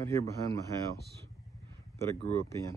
right here behind my house that I grew up in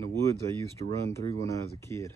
the woods I used to run through when I was a kid.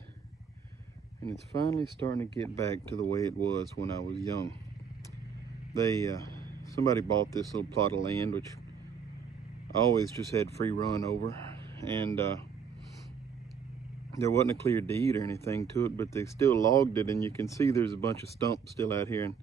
And it's finally starting to get back to the way it was when I was young. Somebody bought this little plot of land, which I always just had free run over, and there wasn't a clear deed or anything to it, but they still logged it, and you can see there's a bunch of stumps still out here, and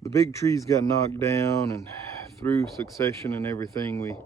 the big trees got knocked down, and through succession and everything,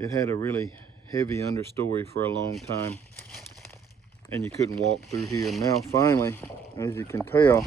it had a really heavy understory for a long time, and you couldn't walk through here. And now finally, as you can tell,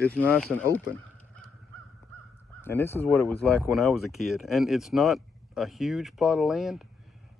it's nice and open. And this is what it was like when I was a kid. And it's not a huge plot of land.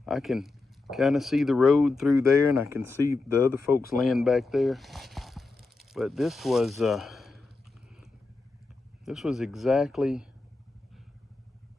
I can kind of see the road through there, and I can see the other folks' land back there. But this was exactly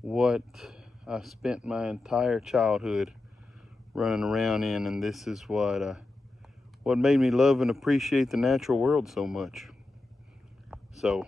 what I spent my entire childhood running around in, and this is what made me love and appreciate the natural world so much. So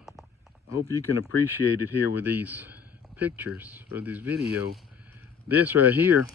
I hope you can appreciate it here with these pictures or this video. This right here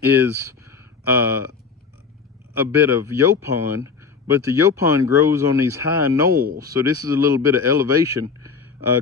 is a bit of yaupon, but the yaupon grows on these high knolls, so this is a little bit of elevation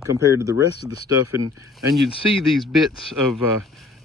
compared to the rest of the stuff, and you'd see these bits of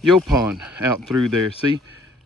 yaupon out through there, see?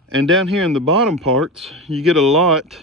And down here in the bottom parts, you get a lot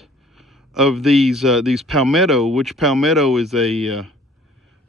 of these palmetto, which palmetto is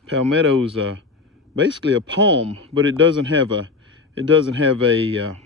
palmetto's basically a palm, but it doesn't have a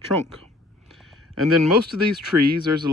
trunk. And then most of these trees, there's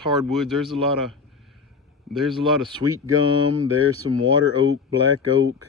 hardwoods, there's a lot of sweet gum, there's some water oak, black oak,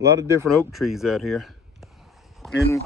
a lot of different oak trees out here, and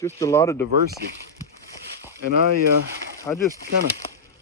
just a lot of diversity. And I just kind of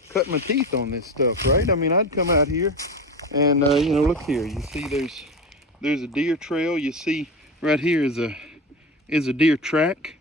cut my teeth on this stuff, right? I mean, I'd come out here and you know, look here, you see there's a deer trail. You see right here is a deer track,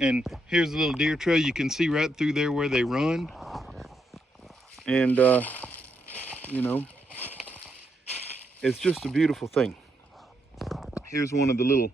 and here's a little deer trail. You can see right through there where they run. And you know, it's just a beautiful thing. Here's one of the little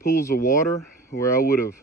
pools of water where I would have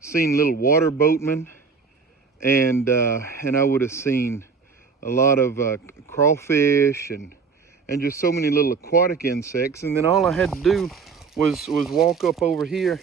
seen little water boatmen, and I would have seen a lot of crawfish and just so many little aquatic insects. And then all I had to do was walk up over here,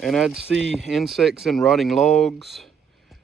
and I'd see insects in rotting logs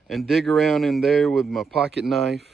and dig around in there with my pocket knife,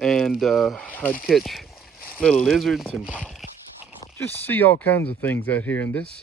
and I'd catch little lizards and just see all kinds of things out here. And this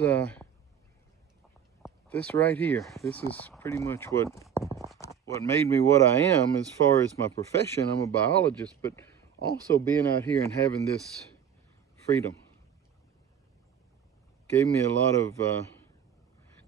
right here, this is pretty much what made me what I am as far as my profession. I'm a biologist, but also being out here and having this freedom gave me a lot of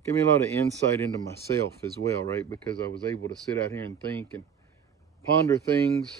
insight into myself as well, right? Because I was able to sit out here and think and ponder things.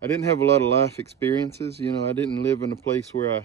I didn't have a lot of life experiences, you know. I didn't live in a place where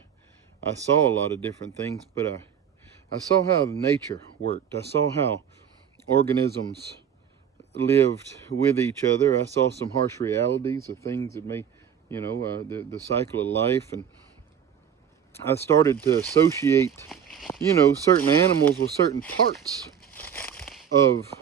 I saw a lot of different things, but I saw how nature worked. I saw how organisms lived with each other. I saw some harsh realities of things that may, you know, the cycle of life. And I started to associate, you know, certain animals with certain parts of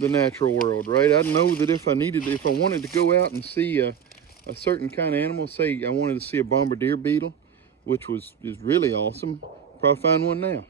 the natural world, right? I know that if I wanted to go out and see a certain kind of animal, say I wanted to see a bombardier beetle, which is really awesome, probably find one now.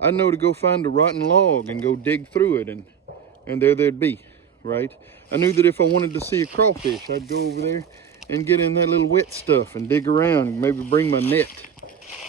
I know to go find a rotten log and go dig through it, and there they'd be, right? I knew that if I wanted to see a crawfish, I'd go over there and get in that little wet stuff and dig around, maybe bring my net,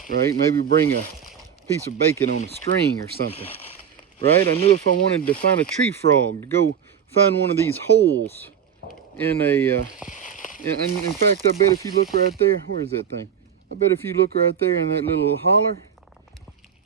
right? Maybe bring a piece of bacon on a string or something, right? I knew if I wanted to find a tree frog, to go find one of these holes in and in fact, I bet if you look right there, where is that thing? I bet if you look right there in that little holler,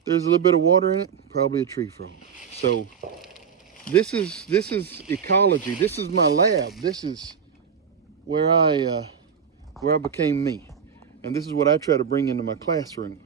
there's a little bit of water in it, probably a tree frog. So this is ecology. This is my lab. This is where I became me, and this is what I try to bring into my classroom,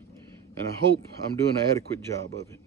and I hope I'm doing an adequate job of it.